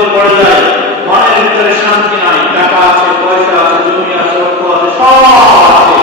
মধ্যে পড়ে যায়, মনের ভিতরে শান্তি নাই। টাকা আছে, পয়সা আছে, জমি আছে, অর্থ আছে, সব আছে,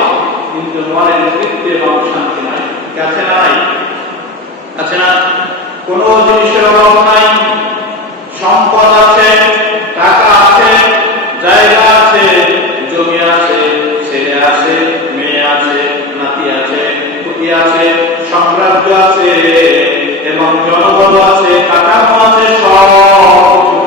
কিন্তু মনের তৃপ্তি এবং শান্তি নাই। আছে না নাই? আছে না? কোন জিনিসের অভাব নাই, সম্পদ আছে, টাকা আছে, জায়গা আছে, জমি আছে, ছেলে আছে, মেয়ে আছে, নাতি আছে, পুতি আছে, সাম্রাজ্য আছে এবং জনবল আছে, কাঠামো আছে, সব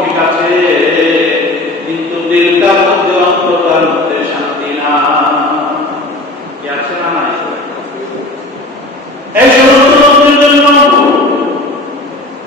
ঠিক আছে, কিন্তু দিলটার মধ্যে, অন্তরটার মধ্যে শান্তি না। কি আছে না নাই? এই সমস্ত লোকদের জন্য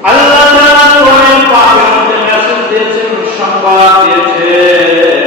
আল্লাহ তাআলা কোরআন পাকের মধ্যে মেসেজ দিয়েছেন, সংবাদ দিয়েছেন।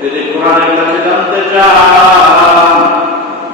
যদি কোরআনের কাছে জানতে চান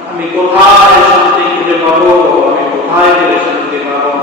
আমি কোথায় শান্তি খুঁজে পাবো, আমি কোথায় গেলে শান্তি পাবো,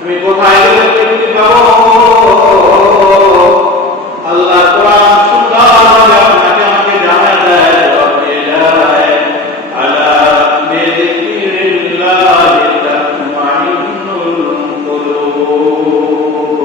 আমি কোথায় গেলে তৃপ্তি পাবো, আল্লাহ কোরআন সুন্দরভাবে আপনাকে আমাকে জানায় দেয়, জবাব দিয়ে দেয়। আলা বিযিকরিল্লাহি তাতমাইন্নুল কুলুব।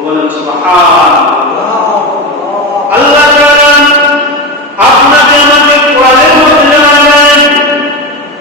বলেন সুবহানাল্লাহ। আল্লাহ তাআলা আপনাকে আমাকে কোরআনের মধ্যে জানায়,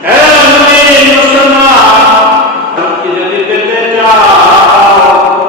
হে মুমিন মুসলমান, শান্তি যদি পেতে চাও,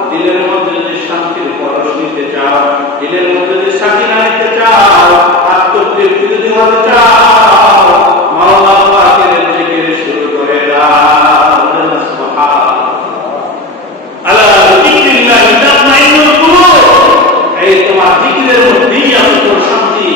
দিলের মধ্যে যদি শান্তির পরশ নিতে চাও, দিলের মধ্যে যদি সাকিনা নিতে চাও, আত্মতৃপ্তি যদি হতে চাও, মাওলা পাকের জিকির শুরু করে দাও। সুবহানাল্লাহ। আলা বিযিকরিল্লাহি তাতমাইন্নুল কুলুব। এই তোমার জিকিরের মধ্যেই আছে তোর শান্তি,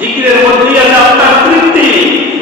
জিকিরের মধ্যেই আছে আপনার তৃপ্তি,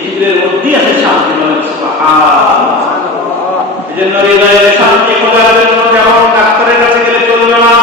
জিকিরের মধ্যেই আছে শান্তি। সুবহানাল্লাহ। এজন্য হৃদয়ের শান্তি খোঁজার জন্য যেমন ডাক্তারের কাছে গেলে চলবে না,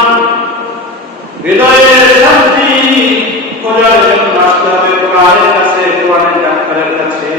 হৃদয়ের শান্তি খোঁজার জন্য আসতে হবে কোরআনের কাছে, কোরআনের ডাক্তারের কাছে।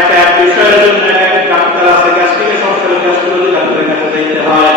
এক এক বিষয়ের জন্য এক এক ডাক্তার আছে। গ্যাস্ট্রিকের সমস্যা, গ্যাস্ট্রোলজি ডাক্তারের কাছে যেতে হয়,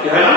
কি হয় না?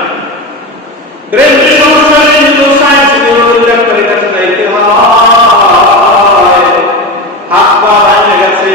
ব্রেনের সমস্যা, নিউরোসায়েন্স ডাক্তারের কাছে যেতে হয়। হাত পা ভেঙে গেছে,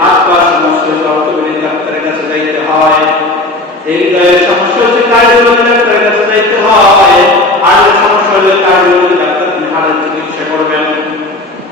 হাত পা সমস্যা, অর্থোপেডিক ডাক্তারের কাছে যেতে হয়। হৃদয়ের সমস্যা হচ্ছে কার্ডিওলজি ডাক্তারের কাছে যেতে হয়। হার্টের সমস্যা হলে কার্ডিওলজি ডাক্তার, তিনি হার্টের চিকিৎসা করবেন।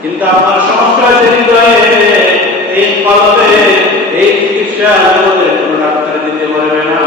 কিন্তু আপনার সমস্যা হচ্ছে হৃদয়ে, এই কলবে, এই চিকিৎসা জগতের কোনো ডাক্তার দিতে পারবে না।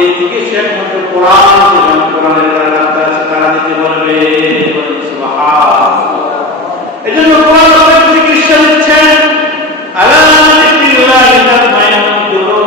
এই চিকিৎসা একমাত্র কোরআন, কোরআনের যারা ডাক্তার আছে তারা দিতে পারবে। সুবহানাল্লাহ। এজন্য কোরআন আমাদের চিকিৎসা দিচ্ছেন। আলা বিযিকরিল্লাহি তাতমাইন্নুল কুলুব।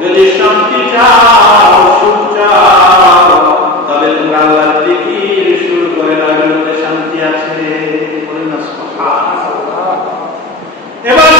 যদি শান্তি চাও, সুখ চাও, তবে তোমরা আল্লাহর জিকির শুরু করে দাও, এর মধ্যে শান্তি আছে। বলেন না সুবহানাল্লাহ। এবার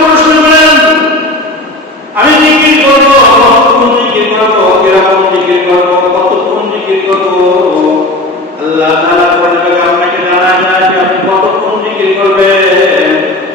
প্রশ্ন করেন, আমি জিকির করবো, কতক্ষণ জিকির করবো, কিরকম জিকির করবো, কতক্ষণ জিকির করবো? আল্লাহ তাআলা কোরআনে আপনাকে জানায় না যে আপনি কতক্ষণ জিকির করবেন।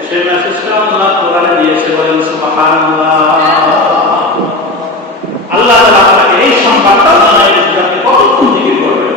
সেই মেসেজটা আল্লাহ কোরআনে দিয়েছে। বলেন সুবহানাল্লাহ। আল্লাহ তাআলা আপনাকে এই সংবাদটা জানায় যে আপনি কতক্ষণ জিকির করবেন।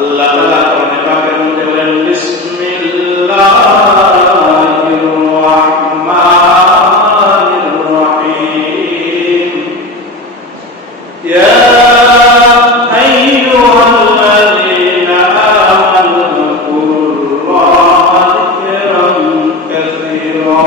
আল্লাহ তাআলা কোরআনে পাকের মধ্যে বলেন, বিসমিল্লাহির রাহমানির রাহিম। ইয়া আইয়ুহাল্লাযীনা আমানু যকুরুল্লাহা যিকরান কাসীরা।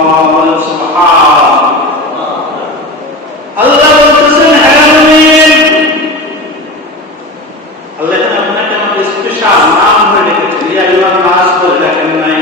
সুবহানাল্লাহ। আল্লাহ বলতেছেন, হে মুমিন, আল্লাহ আপনাকে আমাকে স্পেশাল নাম ধরে রেখেছেন। ইয়া আইয়ুহান নাস বলে রাখেন নাই।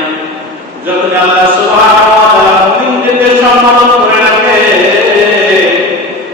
যখন আল্লাহ সুবহানাহু ওয়া তাআলা মুমিনদেরকে সম্বোধন করে রাখে,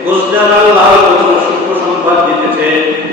বুঝতে হবে আল্লাহ কোনো শুভ সংবাদ দিতেছে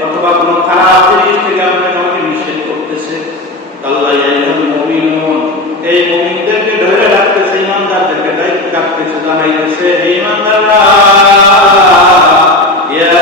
অথবা কোনো খারাপ জিনিস থেকে আপনাকে আমাকে নিষেধ করতেছে। আল্লাহ ইয়া আইয়ুহাল মুমিনুন, এই মুমিনদেরকে ধরে রাখতেছে, ঈমানদারদেরকে দায়িত্ব রাখতেছে, জানাইতেছে, হে ঈমানদাররা, ইয়া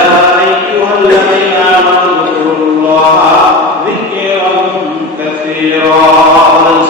আইয়ুহাল্লাযীনা আমানু যকুরুল্লাহা যিকরান কাসীরা।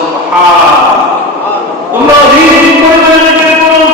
সুবহানাল্লাহ। তোমরা অধিক পরিমাণে জিকির করো।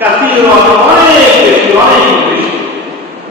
কাসীরা অনেক বেশি, অনেক বেশি।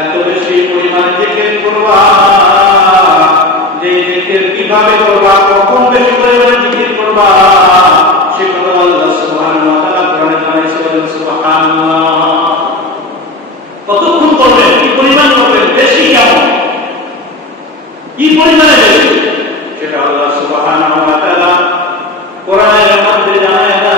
এত বেশি পরিমাণে জিকির করবা, যে জিকির কিভাবে করবা, কখন বেশি পরিমাণে জিকির করবা, সে কথা আল্লাহ সুবহানাহু ওয়া তাআলা কোরআনে জানিয়েছেন। সুবহানাল্লাহ। কতক্ষণ করবেন, কি পরিমাণ করবেন, বেশি কেমন?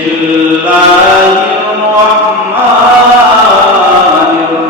বিসমিল্লাহির রহমানির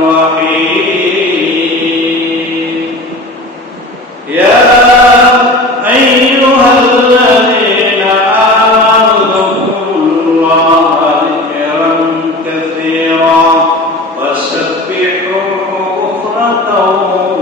রহিম ইয়া আইয়ুহাল্লাযীনা আমানু যকুরুল্লাহা যিকরান কাসীরা ওয়াসাব্বিহুহু বুকরাতাও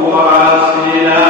ওয়া আসীলা।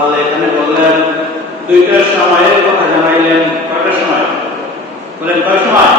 আল্লাহ এখানে বললেন দুইটার সময়ের কথা জানাইলেন। কয়টার সময় বলেন? কয় সময়?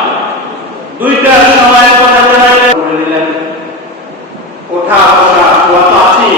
দুইটার সময়ের কথা জানাইলেন, বলে দিলেন ওঠা বসা শোয়া তো আছি,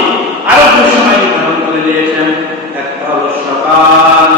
আরো দুই সময় নির্ধারণ করে দিয়েছেন। একটা হলো সকাল,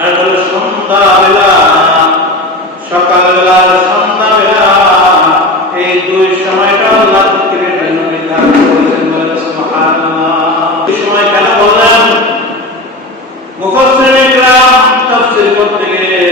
আর হলো সন্ধ্যাবেলা। সকালবেলা আর সন্ধ্যাবেলা এই দুই সময়টা আল্লাহ যিকিরের জন্য নির্ধারণ করেছেন। বলেন সুবহানাল্লাহ। এই সময় কেন বললেন? মুফাসসির ইকরাম তাফসীর করতে গিয়ে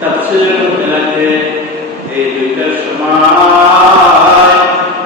তাফসীরের মধ্যে লাগে এই দুইটার সময়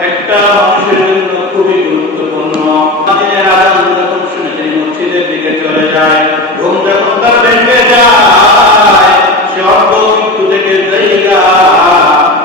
একটা মানুষের জন্য খুবই গুরুত্বপূর্ণ। দিনের আযান যখন শুনে তিনি মসজিদের দিকে চলে যায়, ঘুম যখন তার ভেঙে যায়, সে অল্প একটু থেকে জায়গা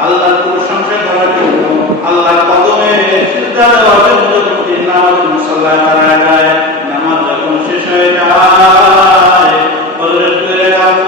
আল্লাহর প্রশংসা করার জন্য, আল্লাহর কদমে সিজদা দেওয়ার জন্য যখন তিনি নামাজে মুসাল্লায় দাঁড়ায় যায়, নামাজ যখন শেষ হয়ে যায়, ফজরের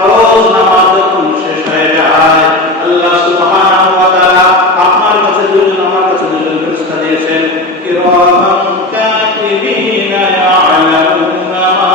ফরজ নামাজ যখন শেষ হয়ে যায়, আল্লাহ সুবহানাহু ওয়া তাআলা আপনার কাছে দুজন, আমার কাছে দুজন ফেরেশতা দিয়েছেন, কিরামান কাতিবিনা ইয়ালামুনা মা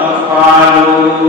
তাফআলুন।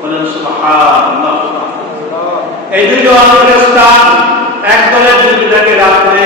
বলেন সুবহানাল্লাহ। এই দুজন ফেরেশতা এক দলের ডিউটি থাকে রাতে,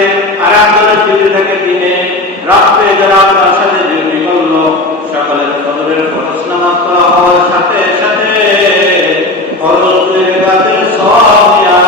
আর এক দলের ডিউটি থাকে দিনে। রাতে যারা আপনার সাথে ডিউটি করলো, সকালের ফজরের ফরজ নামাজ পড়া হওয়ার সাথে সাথে ফরজ দুই রাকাতের সওয়াব নিয়া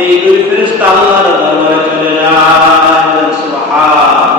এই দুই ফেরেশতা আল্লাহর দরবারে চলে যায়। সুবহানাল্লাহ।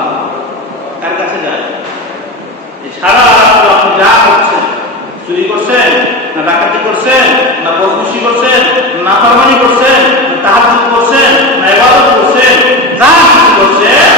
কার কাছে যায়? এই সারা রাত আপনি যা করছেন, চুরি করছেন না ডাকাতি করছেন না বদমাশি করছেন না নাফরমানি করছেন না তাহাজ্জুদ করছেন না ইবাদত করছেন, যা কিছু করছেন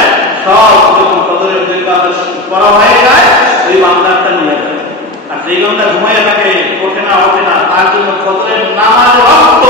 সব যখন ফজরের দুই রাকাত পড়া হয়ে যায়, ওই বান্দাটা নিয়ে যায়। আর যেই বান্দা ঘুমাইয়া থাকে, ওঠে না তার জন্য ফজরের নামাজের ওয়াক্ত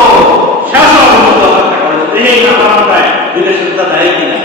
শেষ পর্যন্ত অপেক্ষা করে, এই নামাজটায় দুইটা সিজদা দেয় কিনা।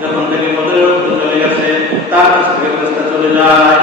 যখন থেকে ফজরের ওয়াক্ত চলে গেছে, তার কাছ থেকে ফেরেশতা চলে যায়।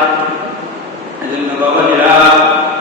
এজন্য বাবাজিরা,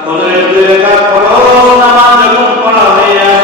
ফজরের দুই রাকাত ফরজ নামাজ যখন পড়া হয়ে যায়,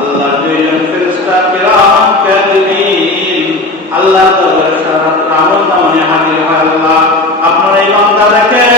আল্লাহর দুইজন ফেরেশতা কিরাম কাতিবিন আল্লাহর দরবারে সারা আমল নামায় হাজির হয়। আল্লাহ আপনার এই বান্দা দেখেন,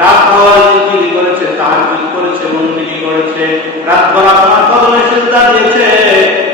রাতভর জিকির করেছে, তাহাজ্জুদ করেছে, বন্দেগী করেছে, রাতভর আপনার কদমে সিজদা দিয়েছে,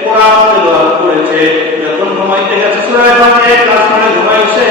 কোরআন তেলাওয়াত করেছে, যখন ঘুমাইতে গেছে সূরা ফাতিহা ক্লাস করে ঘুমাইছে,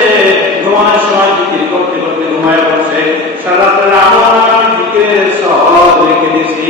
ঘুমানোর সময় জিকির করতে করতে ঘুমায় পড়ছে। সারা রাতের আমল নামায় জিকিরের সওয়াব রেখে দিয়েছি।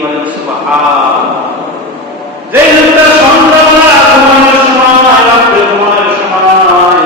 বলেন সুবহানাল্লাহ। যেই লোকটা সন্ধ্যাবেলা ঘুমানোর সময়, রাত্রে ঘুমানোর সময়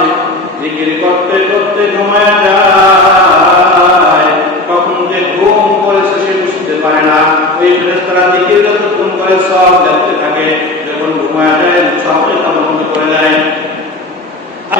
জিকির করতে করতে ঘুমায় যায়, কখন যে ঘুম করেছে সে বুঝতে পারে না। ওই ফেরেশতারা জিকির যতক্ষণ করে সব দেখতে থাকে, যখন ঘুমায় যায় সবটা বন্ধ করে দেয়।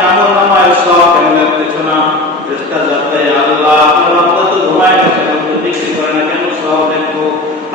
আমল নামায় সব কেন দেখতেছো না? ফেরেশতা জানতে, আল্লাহ আপনার বান্দা তো ঘুমায় গেছে, জিকির করে না কেন, সব দেখবো।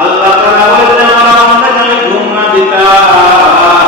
আল্লাহ তাআলা বলেন, আমার বান্দাকে আমি ঘুম না দিতাম,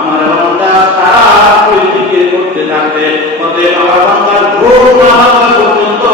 আমার বান্দা সারা রাত জিকির করতে থাকবে, অতএব আমার বান্দার ঘুম না হওয়া পর্যন্ত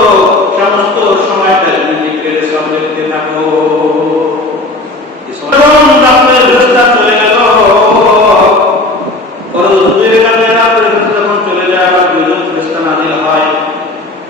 সমস্ত সময়টা জিকিরের সব দেখতে থাকো। রাতের ফেরেশতা চলে গেল, ফরজ দুই রাকাতের রাতের ফেরেশতা যখন চলে যায়, আবার দুইজন ফেরেশতা নাযিল হয়।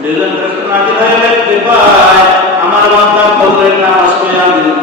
দুইজন ফেরেশতা নাযিল হয়ে দেখতে পায় আমার বান্দা ফজরের নামাজ পড়ে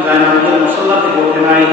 জায়নামাজের মুসাল্লা থেকে ওঠে নাই।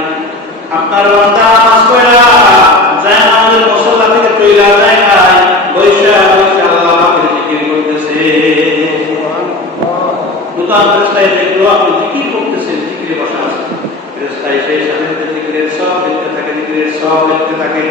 আপনার বান্দা নামাজ পড়ে জায়নামাজের মুসাল্লা থেকে চলে যায় নাই, বৈশা বৈশা আল্লাহ পাকের জিকির করতেছে। দুজন ফেরেশতা দেখলো আপনি জিকির করতেছেন, জিকিরে বসা আছেন। ফেরেশতা সেই সাথে জিকিরের সব দেখতে থাকে, জিকিরের সব দেখতে থাকে।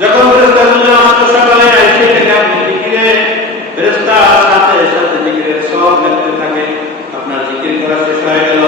যখন ফেরেশতা দুজন সকালে এসে থেকে আপনি জিকিরে, ফেরেশতা সাথে সাথে জিকিরের সব দেখতে থাকে। আপনার জিকির করা শেষ হয়ে গেল,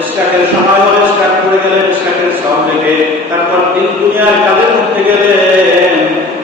ইশরাকের সময় হলে ইশরাক করে গেলেন, ইশরাকের সব দেখে তারপর দিন দুনিয়ার কাজের মধ্যে গেলেন,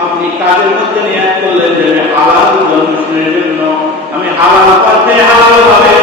আপনি আপনি কাজের মধ্যে নিয়াত করলেন যে আমি হালাল জন্মদিনের জন্য আমি হালাল পথে হালালভাবে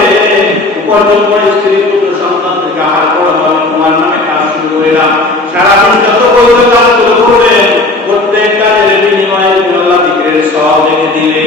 উপার্জন করে স্ত্রী পুত্র সন্তান থেকে আহার করবো, আমি তোমার নামে কাজ শুরু করলাম। সারাদিন যত বৈধ কাজগুলো করবেন প্রত্যেক কাজের বিনিময়ে আল্লাহ জিকিরের সওয়াব রেখে দিবে।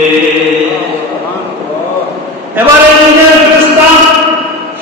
এবারে নিজের প্রস্তাব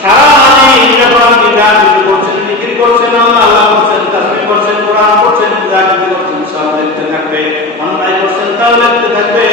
সারাদিন যখন আপনি গান করছেন, জিকির করছেন, আল্লাহ করছেন, তাসবিহ করছেন, কোরআন করছেন, জিকির করছেন, সব লিখতে থাকবে। অন্যায় করছেন তাও লিখতে থাকবে,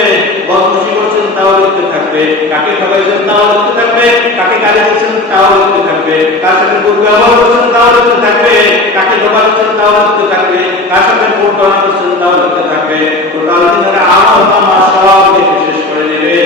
বদমাশি করছেন তাও লিখতে থাকবে, কাকে ঠকাইছেন তাও লিখতে থাকবে, কাকে গালি দিচ্ছেন তাও লিখতে থাকবে, কার সাথে দুর্ব্যবহার করছেন তাও লিখতে থাকবে, কাকে ধোঁকা দিচ্ছেন তাও লিখতে থাকবে, কার সাথে প্রতারণা করছেন তাও লিখতে থাকবে। টোটাল দিনের আমল নামা সব লিখে শেষ করে দেবে।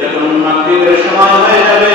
যখন মাগরিবের সময় হয়ে যাবে,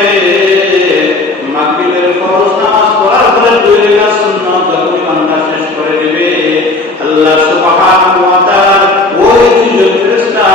মাগরিবের ফরজ নামাজ পড়ার পরে 2 রাকাত সুন্নাত যখন বান্দা শেষ করে দেবে, আল্লাহ সুবহানাহু ওয়া তাআলা ওই দুজন ফেরেশতা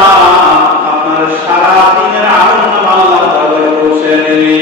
আপনার সারা দিনের আমল নামা আল্লাহর দরবারে পৌঁছে দেবে।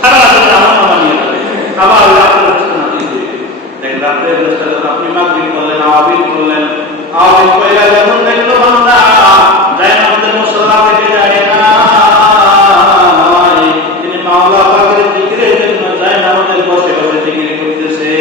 সারা দিনের আমল নামা নিয়ে যাবে। আবার রাতের ফেরেশতা দিবে। দেখেন রাতের ফেরেশতা যখন আপনি মাগরিব করলেন, আওয়াবিন করলেন, আওয়াবিন কইরা যখন দেখলো বান্দা যায় না আমাদের মুসল্লা থেকে যায় না, তিনি মাওলা পাকের জিকিরের জন্য যায় না আমাদের বসে বসে জিকির করতেছে,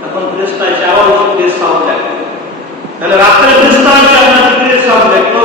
তখন ফেরেশতা এসে আবার জিকিরের সওয়াব দেখে। তাহলে রাতের ফেরেশতা এসে আপনার জিকিরের সওয়াব দেখলো,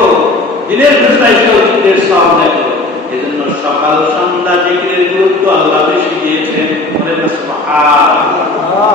দিনের ফেরেশতা এসে জিকিরের সওয়াব দেখলো। এজন্য সকাল সন্ধ্যা জিকিরের গুরুত্ব আল্লাহ বেশি দিয়েছেন। বলেন সুবহানাল্লাহ।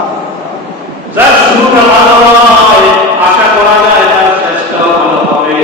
যার শুরুটা ভালো হয় আশা করা যায় তার শেষটাও ভালো হবে,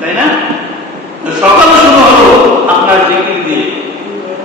তাই না? সকাল শুরু হলো আপনার জিকির দিয়ে,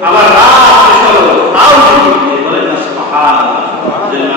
আবার রাত শেষ হলো তাও জিকির দিয়ে। বলেন না সুবহানাল্লাহ।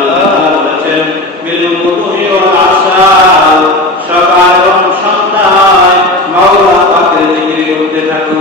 আল্লাহ বলেছেন বিল গুদুহি ওয়াল আশার, সকাল এবং সন্ধ্যায় মাওলা পাকের জিকির করতে থাকো।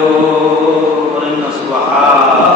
বলেন না সুবহানাল্লাহ।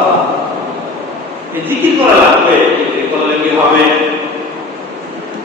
এই জিকির করা লাগবে। জিকির করলে কি হবে?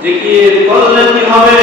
জিকির করলে কি হবে?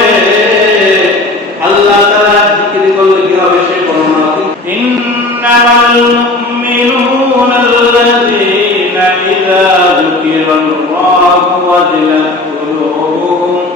আল্লাহ তাআলা জিকির করলে কি হবে সে বর্ণনা করেন। ইন্নামাল মুমিনুনা আল্লাযীনা ইযা যুকিরাল্লাহু ওয়াজিলাত কুলুবুহুম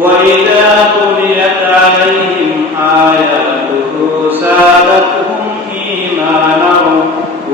ওয়া ইযা তুলিয়াত আলাইহিম আয়াতুহু যাদাতুহুম ঈমানান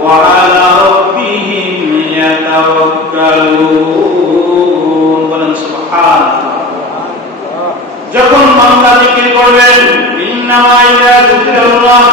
ওয়া আলা রাব্বিহিম ইয়াতাওয়াক্কালুন। বলেন সুবহানাল্লাহ। যখন বান্দা জিকির করবেন, ইন্নামা ইযা যুকিরাল্লাহ,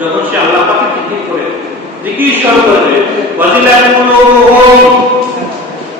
যখন সে আল্লাহ পাকের জিকির করে, জিকির শুরু করবে, ওয়াজিলাত কুলুবুহুম,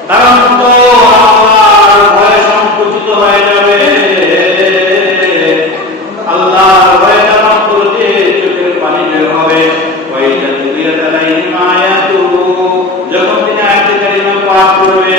তার অন্তর আল্লাহর ভয়ে সংকুচিত হয়ে যাবে। আল্লাহর ভয়ে তার অন্তর দিয়ে চোখের পানি বের হবে। ওয়া ইযা তুলিয়াত আলাইহিম আয়াতুহু, যখন তিনি আয়াতে কারিমা পাঠ করবে,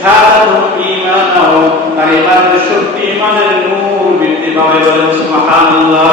যাদাতুহুম ঈমানাও, তার ঈমানের শক্তি, ঈমানের নূর বৃদ্ধি পাবে। বলেন সুবহানাল্লাহ।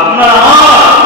আপনার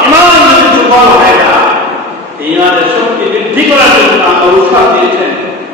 ঈমান যদি দুর্বল হয় না, ঈমানের শক্তি বৃদ্ধি করার জন্য আল্লাহ উৎসাহ দিয়েছেন।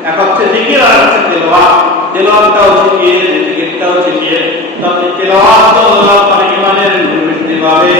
এক হচ্ছে জিকির আর হচ্ছে তেলাওয়াত। তেলাওয়াতটাও শিখিয়ে, জিকিরটাও শিখিয়ে, তবে তেলাওয়াত করলে আপনার ঈমানের নূর বৃদ্ধি পাবে,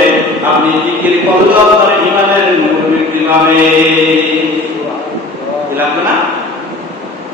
আপনি জিকির করলে আপনার ঈমানের নূর বৃদ্ধি পাবে। লাগবে না?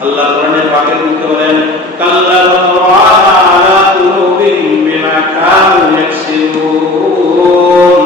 আল্লাহ কোরআনে পাকের মধ্যে বলেন, কাল্লা রানা আলা কুলুবিহিম বিমা কানু ইয়াকসিবুন।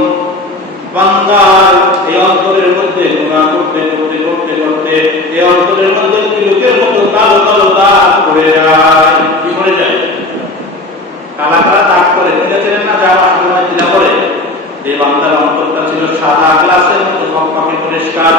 বান্দার এই অন্তরের মধ্যে গুনাহ করতে করতে করতে করতে এই অন্তরের মধ্যে লোকের মতো কালো কালো দাগ পড়ে যায়। কি পড়ে যায়? কালা কালা দাগ পড়ে। বুঝেছেন না? যা আসলে চিন্তা করে এই বান্দার অন্তরটা ছিল সাদা গ্লাসের মতো ঝকঝকে পরিষ্কার।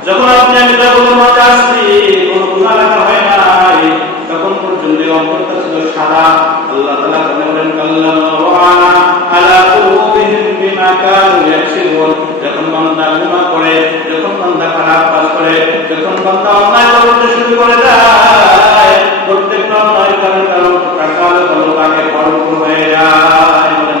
যখন আপনি আমি জগতের মধ্যে আসছি, কোনো গুনাহ রাখা হয় নাই, তখন পর্যন্ত অন্তরটা ছিল সাদা। আল্লাহ তাআলা বলেন, কাল্লামা আলা কুলুবিহিম বিমা কানু ইয়াকসিবুন। যখন বান্দা গুনাহ করে, যখন বান্দা খারাপ কাজ করে, যখন বান্দা অন্যায় করতে শুরু করে দেয়, প্রত্যেক অন্যায় কারণে তার অন্তরটা কালো কালো দাগে ভরপুর হয়ে যায়। বলেন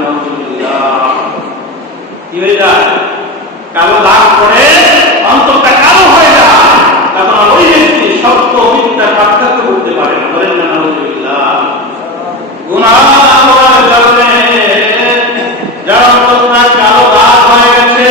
নাউযুবিল্লাহ। কি হয়ে যায়? কালো দাগ পড়ে অন্তরটা কালো হয়ে যায়। তখন ওই ব্যক্তি সত্য মিথ্যার পার্থক্য করতে পারে না। বলেন না নাউযুবিল্লাহ। গুনাহ করার কারণে যার অন্তরটা কালো দাগ হয়ে গেছে,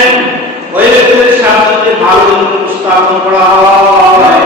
ওই ব্যক্তির সামনে ভালো জিনিস উপস্থাপন করা হয়,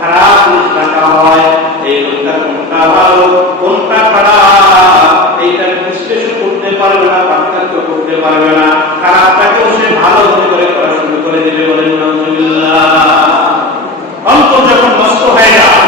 খারাপ জিনিস রাখা হয়, ভালো মনে করে করা শুরু করে দিবে। বলেন আলহামদুলিল্লাহ। অন্তর যখন নষ্ট হয়ে যায়,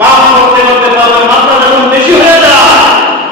পাপ করতে করতে পাপের মাত্রা যখন বেশি হয়ে যায়,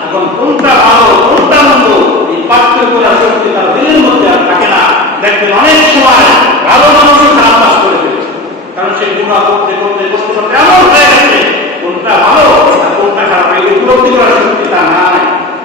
এখন কোনটা ভালো কোনটা মন্দ এই পার্থক্য করার শক্তি তার দিলের মধ্যে আর থাকে না। দেখবেন অনেক সময় ভালো মানুষও খারাপ কাজ করে ফেলেছে, কারণ সে গুনাহ করতে করতে করতে করতে এমন হয়ে গেছে কোনটা ভালো আর কোনটা খারাপ এই উপলব্ধি করার শক্তি তার নাই।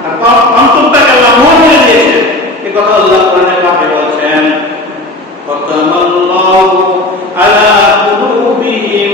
আর অন্তরটাকে আল্লাহ মোহ করে দিয়েছেন। এই কথা আল্লাহ কোরআনে পাকে বলছেন, ওয়াতামাল্লাহু আলা কুলুবিহিম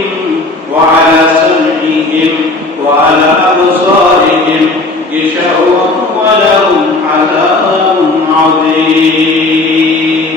ওয়া আলা সামইহিম ওয়া আলা আবসারিহিম গিশাওয়াতুন ওয়া লাহুম আযাবুন আযীম।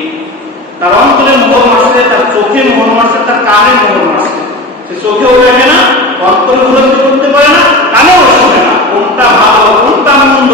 তার অন্তরে মোহর মারছে, তার চোখে মোহর মারছে, তার কানে মোহর মারছে। সে চোখেও দেখে না, অন্তর উপলব্ধি করতে পারে না, কানেও শোনে না কোনটা ভালো কোনটা মন্দ,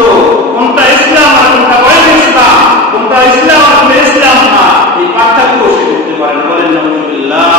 কোনটা ইসলাম আর কোনটা গয়র ইসলাম, কোনটা ইসলাম আর কোনটা ইসলাম না, এই পার্থক্য সে করতে পারে না। বলেন আলহামদুলিল্লাহ।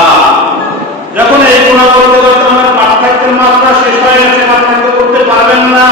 যখন এই গুনাহ করতে করতে আমার পার্থক্যের মাত্রা শেষ হয়ে গেছে, পার্থক্য করতে পারবেন না,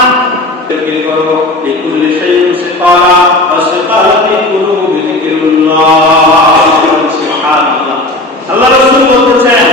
কি করবো? লিকুল্লি শাইইন সিকালা ওয়া সিকালাতি কুলুবি যিকরুল্লাহ। সুবহানাল্লাহ। আল্লাহ রাসূল বলতেছেন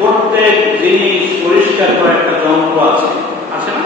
প্রত্যেক জিনিস পরিষ্কার করার একটা যন্ত্র আছে, আছে না?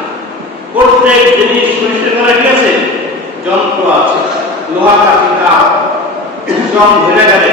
প্রত্যেক জিনিস পরিষ্কার করার কি আছে? যন্ত্র আছে। লোহা কাঠিটা জং ধরে গেলে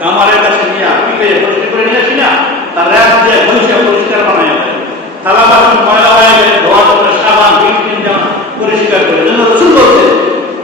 কামারের কাছে নিয়ে পিঠে পরিষ্কার করে নিয়ে আসি না, তার র‍্যাপ দিয়ে ঘষে পরিষ্কার বানায় দেয়। থালা বাসন ময়লা হয়ে গেলে ধোয়ার জন্য সাবান ভিম জামা পরিষ্কার করে। জন্য রাসূল বলছেন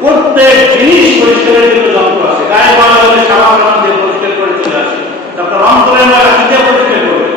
প্রত্যেক জিনিস পরিষ্কারের জন্য যন্ত্র আছে। গায়ে ময়লা হলে সাবান দিয়ে পরিষ্কার করে চলে আসে, তারপর অন্তরের ময়লা দিয়ে পরিষ্কার করবে।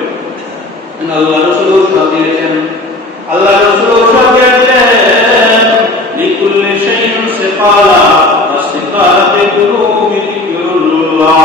আল্লাহ রাসূল ওয়াসিয়ত দিয়েছেন, আল্লাহ রাসূল ওয়াসিয়ত দিয়েছেন লিকুল্লি শাইইন সিকালা ওয়া সিকালাতি কুলুবি যিকরুল্লাহ।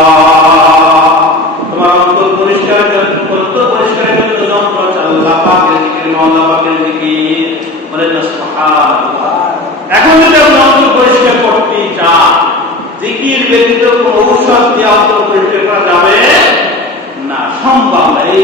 তোমার অন্তর পরিষ্কার করতে পরিষ্কার করতে যন্ত্র আছে আল্লাহ পাকের জিকির, আল্লাহ পাকের জিকির। বলেন সুবহানাল্লাহ। এখন যদি আপনি অন্তর পরিষ্কার করতে চান, জিকির ব্যতীত কোনো ঔষধ দিয়ে অন্তর পরিষ্কার করা যাবে না, সম্ভব না। এই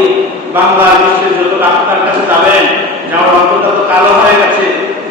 বাংলা বিশ্বের যত ডাক্তার কাছে যাবেন, যার অন্তরটা তো কালো হয়ে গেছে,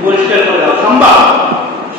পরিষ্কার করে দেওয়া সম্ভব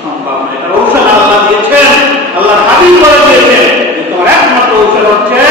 সম্ভব না। এটা ঔষধ আল্লাহ দিয়েছেন, আল্লাহ হাবিব করে দিয়েছেন। তোমার একমাত্র ঔষধ হচ্ছে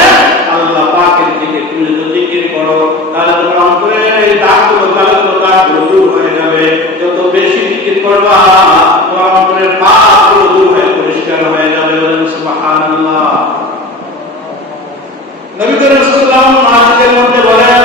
আল্লাহ পাকের দিকে। তুমি যদি জিকির করো তাহলে তোমার অন্তরের এই দাগগুলো কালো দাগগুলো দূর হয়ে যাবে। যত বেশি জিকির করবা তোমার অন্তরের পাপগুলো দূর হয়ে পরিষ্কার হয়ে যাবে। বলেন সুবহানাল্লাহ। নবী করিম সাল্লাল্লাহু আলাইহি ওয়াসাল্লাম মধ্যে বলেন,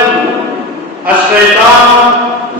আশ-শাইতান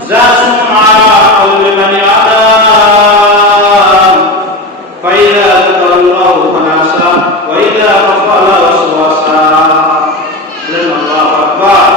জাসুম আলা কুল্লি মানি আদাম ফাইদা যাকারাল্লাহু ফানাসা ওয়া ইযা গাফালা ওয়াসওয়াসা। আল্লাহু আকবার।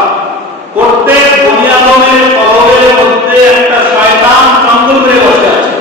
প্রত্যেক বনি আদমের কবরের মধ্যে একটা শয়তান চঞ্চল করে বসে আছে।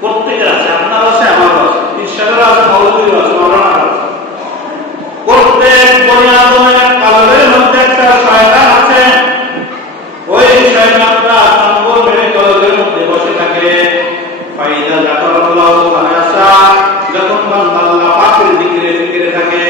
প্রত্যেকের আছে, আপনার আছে, আমার আছে, ঈশ্বরের আছে, মওলবীর আছে, মাওলানার আছে। প্রত্যেক বনি আদমের কবরের মধ্যে একটা শয়তান আছে। ওই শয়তানটা চঞ্চল মেরে কবরের মধ্যে বসে থাকে। ফাইদা যাকারাল্লাহু ফানাসা, যখন বান্দা আল্লাহ পাকের জিকিরে ফিকিরে থাকে।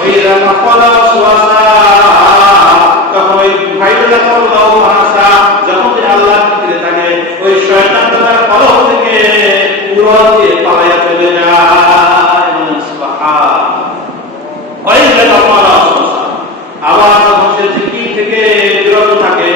ওই ইযা গাফালা ওয়াসওয়াসা, তখন ওই ফাইদা যাকারাল্লাহু ফানাসা, যখন তিনি আল্লাহর জিকিরে থাকে, ওই শয়তানটা তার কলব থেকে উড়ে দিয়ে পালায়া চলে যায়। সুবহানাল্লাহ। ওই ইযা গাফালা ওয়াসওয়াসা, আবার যখন সে জিকির থেকে বিরত থাকে,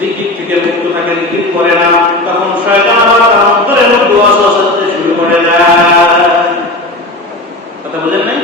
জিকির থেকে মুক্ত থাকে, জিকির করে না, তখন শয়তান আবার তার অন্তরের মধ্যে ওয়াসওয়াসা দিতে শুরু করে দেয়। কথা বুঝেন নাই?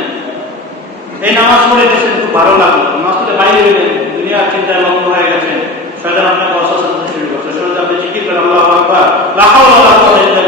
এই নামাজ পড়ে গেছেন, খুব ভালো লাগলো, নামাজ পড়ে বাইরে গেলেন, দুনিয়ার চিন্তায় মগ্ন হয়ে গেছেন, শয়তান আপনাকে ওয়াসওয়াসা দিতে শুরু করছে। শুরুতে আপনি জিকির করেন আল্লাহু আকবার, লা হাওলা ওয়ালা কুওয়াতা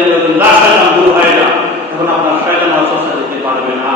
ইল্লা বিল্লাহ, শয়তান দূর হয়ে যায়। এখন আপনার শয়তান ওয়াসওয়াসা দিতে পারবে না।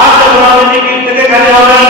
আর যখন আপনি জিকির থেকে বের হবেন,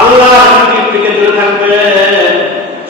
আল্লাহর জিকির থেকে দূরে থাকবে,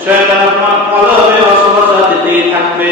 শয়তান আপনার কলবে ওয়াসওয়াসা দিতেই থাকবে।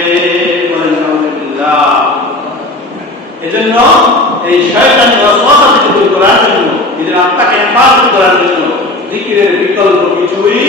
বলেন আলহামদুলিল্লাহ। এজন্য এই শয়তানি ওয়াসওয়াসা থেকে দূর করার জন্য, নিজের আত্মাকে হেফাজত করার জন্য জিকিরের বিকল্প কিছুই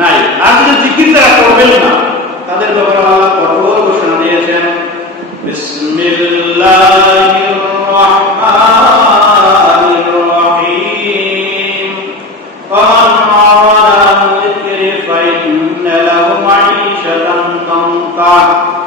নাই। আর যদি জিকির তারা করবেন না, তাদের ব্যাপারে আল্লাহ কঠোর ঘোষণা দিয়েছেন, বিসমিল্লাহির রাহমানির রাহিম, ومن أعرض عن ذكري فإن له معيشة ضنكا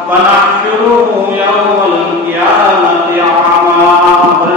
ونحشره يوم القيامة أعمى।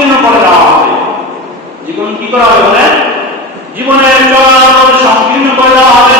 সংকীর্ণ করে দেওয়া হবে। জীবন কি করা হবে বলেন? জীবনের চলার পথ সংকীর্ণ করে দেওয়া হবে।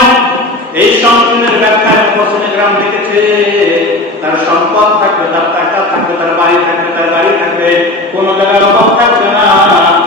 এই সংকীর্ণের ব্যাখ্যায় মুফাসসির کرام লিখেছে, তার সম্পদ থাকবে, তার টাকা থাকবে, তার বাড়ি থাকবে, তার গাড়ি থাকবে, কোন জায়গায় অভাব থাকবে না,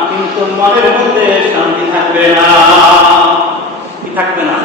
কিন্তু মনের মধ্যে শান্তি থাকবে না। কি থাকবে না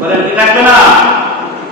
বলেন? কি থাকবে না?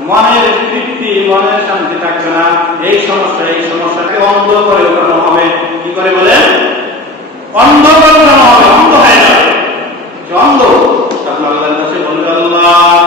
মনের তৃপ্তি, মনের শান্তি থাকবে না। এই সমস্যাকে অন্ধ করে উঠানো হবে। কি করে বলেন? অন্ধ করে উঠানো হবে, অন্ধ হয়ে যাবে। অন্ধ আল্লাহর কাছে বলবে, আল্লাহ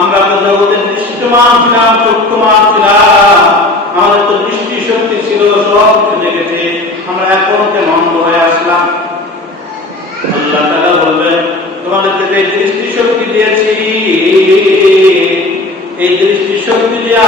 আমরা তো জগতের দৃষ্টিমান ছিলাম, চক্ষুমান ছিলাম, আমাদের তো দৃষ্টি শক্তি ছিল, সব কিছু দেখেছি, আমরা এখন কেন অন্ধ হয়ে আসলাম? আল্লাহ তাআলা বলবেন, তোমাদেরকে যে দৃষ্টি শক্তি দিয়েছি, এই দৃষ্টি শক্তি দিয়া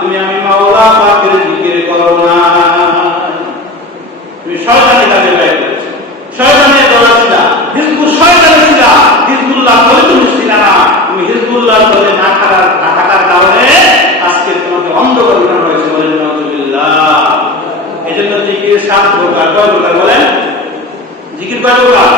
তুমি আমি মাওলা পাকের জিকির করো না, তুমি শয়তানি কাজে ব্যয় করেছো, শয়তানের দলে ছিলা, হিজবুল শয়তানি ছিলা, হিজবুল্লাহ বলে তুমি ছিলা না, তুমি হিজবুল্লাহ বলে না থাকার কারণে আজকে তোমাকে অন্ধ করে উঠানো হয়েছে। বলেন নাউযুবিল্লাহ। এজন্য জিকির 7 প্রকার। কয় প্রকার বলেন? জিকির কয় প্রকার?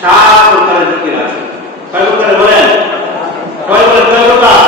7 প্রকারের জিকির আছে। কয় প্রকার বলেন? কয় প্রকার?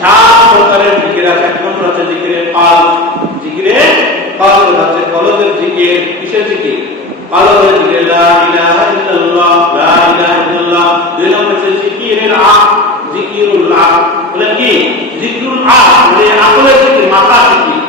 7 প্রকারের জিকির আছে। এক নম্বর হচ্ছে জিকিরে কলব। জিকিরে কলব হচ্ছে কলবের জিকির। কিসের জিকির? কলবের জিকির, লা ইলাহা ইল্লাল্লাহ, লা ইলাহা ইল্লাল্লাহ। দুই নম্বর হচ্ছে জিকিরের আক, জিকিরুল আক। বলে কি? জিকিরুল আক মানে আকলের জিকির, মাথা জিকির।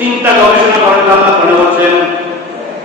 চিন্তা গবেষণা করেন আল্লাহ করে বলেন,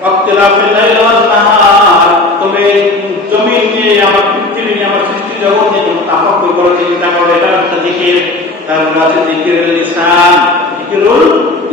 ওয়াক্তিলাফিল লাইলি ওয়ান নাহার, তবে জমিন নিয়ে, আমার পৃথিবী নিয়ে, আমার সৃষ্টি জগৎ নিয়ে তাফাক্কুর করো, চিন্তা করো, এটা একটা জিকির। তারপর আছে জিকিরুল লিসান, জিকিরুল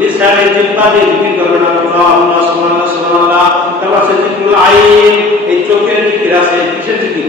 লিসানের জিহ্বা দিয়ে জিকির করবেন, আল্লাহ আল্লাহ সুবহানাল্লাহ সুবহানাল্লাহ। তারপর আছে জিকিরুল আইন, এই চোখের জিকির আছে। কিসের জিকির?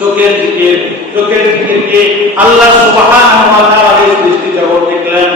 চোখের জিকির। চোখের জিকিরকে আল্লাহ সুবহানাহু ওয়া তাআলা এই সৃষ্টি জগৎ দেখলেন,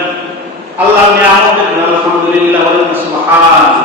আল্লাহ নিয়ামত দেখলেন, আলহামদুলিল্লাহ বলেন সুবহানাল্লাহ।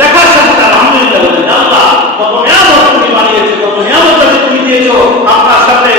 দেখার সাথে আলহামদুলিল্লাহ বলেন, আল্লাহ কত নিয়ামত তুমি বানিয়েছো, কত নিয়ামত তুমি দিয়েছো, আপনার সাথে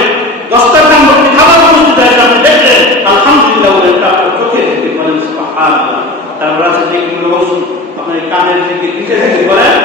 দস্তরখান ভর্তি খাবার মজুদ আছে, আপনি দেখলেন, আলহামদুলিল্লাহ বলেন। তারপর চোখের জিকির বলেন সুবহানাল্লাহ। তারপর আছে জিকিরুল ওযন, আপনার কানের জিকির। কিসের জিকির বলেন?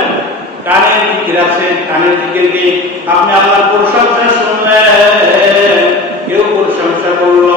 কানের জিকির আছে। কানের জিকির কি? আপনি আল্লাহর প্রশংসা শুনলেন, কেউ প্রশংসা করলো,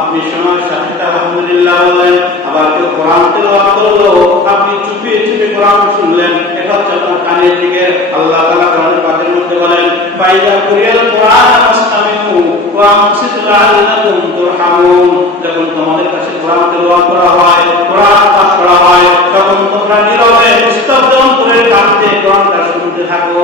আপনি শোনার সাথে আলহামদুলিল্লাহ বললেন। আবার কেউ কোরআন তেলাওয়াত করলো, আপনি চুপে চুপে কোরআন শুনলেন, এটা হচ্ছে আপনার কানের জিকির। আল্লাহ তাআলা কোরআনের পাকের মধ্যে বলেন, ফাইদা কুরিয়াল কোরআন ফাসতামিউ ওয়া আনসিতু লাআল্লাকুম তুরহামুন। যখন তোমাদের কাছে কোরআন তেলাওয়াত করা হয়, কোরআন পাঠ করা হয়, তখন তোমরা নীরবে নিস্তব্ধ অন্তরে কাঁদতে কোরআনটা শুনতে থাকো।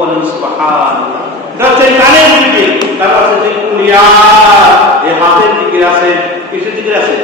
বলেন সুবহানাল্লাহ। এটা হচ্ছে কানের জিকির। তারপর আছে জিকিরুল ইয়াদ, এই হাতের জিকির আছে। কিসের জিকির আছে?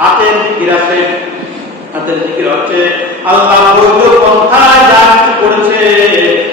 হাতের জিকির আছে। হাতের জিকির হচ্ছে আল্লাহ বৈধ পন্থায় যা কিছু করেছে,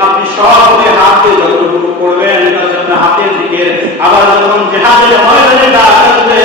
আপনি সবকে হাতে যতটুকু করবেন, এটা হচ্ছে আপনার হাতের জিকির। আবার যখন জিহাদের ময়দানে যাবে,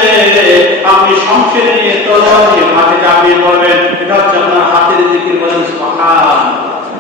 আপনি শমশের নিয়ে তলোয়ার নিয়ে মাঠে ঝাঁপিয়ে পড়বেন, এটা হচ্ছে আপনার হাতের জিকির। বলেন সুবহানাল্লাহ।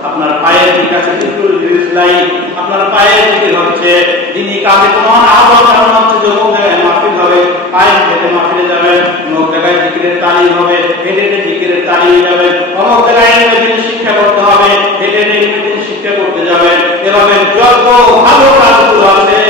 আপনার পায়ের দিক আছে জিকিরুল রিজলাইন, আপনার পায়ের জিকির হচ্ছে যিনি কাজে কোনো আহ্বান জানানো হচ্ছে, যখন জায়গায় মাহফিল হবে, পায়ে হেঁটে মাহফিলে যাবেন, অনেক জায়গায় জিকিরের তালিম হবে, হেঁটে হেঁটে জিকিরের তালিম যাবেন, অনেক জায়গায় ইংরেজি শিক্ষা করতে হবে, হেঁটে হেঁটে ইংরেজি শিক্ষা করতে যাবেন। এভাবে যত ভালো কাজগুলো আছে,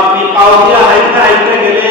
আপনি পাও দিয়া হাইতে হাইতে গেলে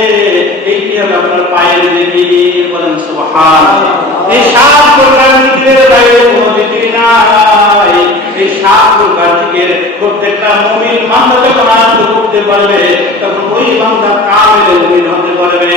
এইটি হবে আপনার পায়ের জিকির। বলেন সুবহানাল্লাহ। এই 7 প্রকার জিকিরের বাইরে কোনো জিকির নাই। এই 7 প্রকার জিকির প্রত্যেকটা মুমিন বান্দা যখন আরম্ভ করতে পারবে, তখন ওই বান্দা কামিল মুমিন হতে পারবে।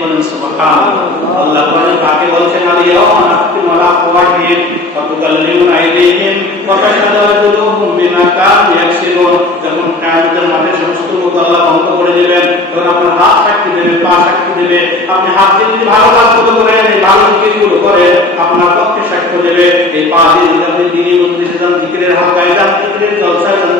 বলেন সুবহানাল্লাহ। আল্লাহ কোরআনে পাকে বলছেন, আল-ইয়াওমা নাখতিমু আলা আফওয়াহিহিম ওয়া তুকাল্লিমুনা আইদিহিম ওয়া তাশহাদু আরজুলুহুম বিমা কানু ইয়াকসিবুন। যখন কিয়ামতের মাঠে সমস্ত মুখ আল্লাহ বন্ধ করে দিবেন, তখন আপনার হাত সাক্ষী দেবে, পা সাক্ষী দেবে। আপনি হাত দিয়ে যদি ভালো কাজগুলো করেন, এই ভালো জিকিরগুলো করেন, আপনার পক্ষে সাক্ষ্য দেবে। এই পা দিয়ে যদি আপনি দিনী মজলিসে যান, জিকিরের হালকায় যান, জিকিরের জলসায় যান,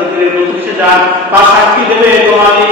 জিকিরের মজলিসে যান, পা সাক্ষী দেবে, তোমারই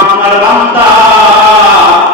আপনার বান্দা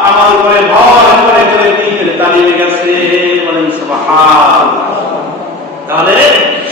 আমার উপরে ভর করে করে দিনের তালিমে গেছে। বলেন সুবহানাল্লাহ। তাহলে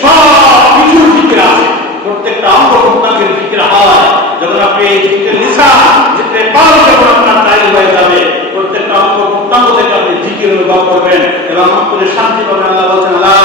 সব কিছু জিকির আছে, প্রত্যেকটা অঙ্গ প্রত্যঙ্গের জিকির হয়। যখন আপনি জিকির লিসান, জিকির কলব যখন আপনার তালিম হয়ে যাবে, প্রত্যেকটা অঙ্গ প্রত্যঙ্গ থেকে আপনি জিকির অনুভব করবেন এবং অন্তরে শান্তি পাবেন। আল্লাহ বলেছেন লা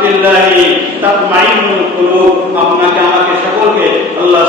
বিল্লাহি তাতমাইন্নুল কুলুব, আপনাকে আমাকে সকলকে আল্লাহ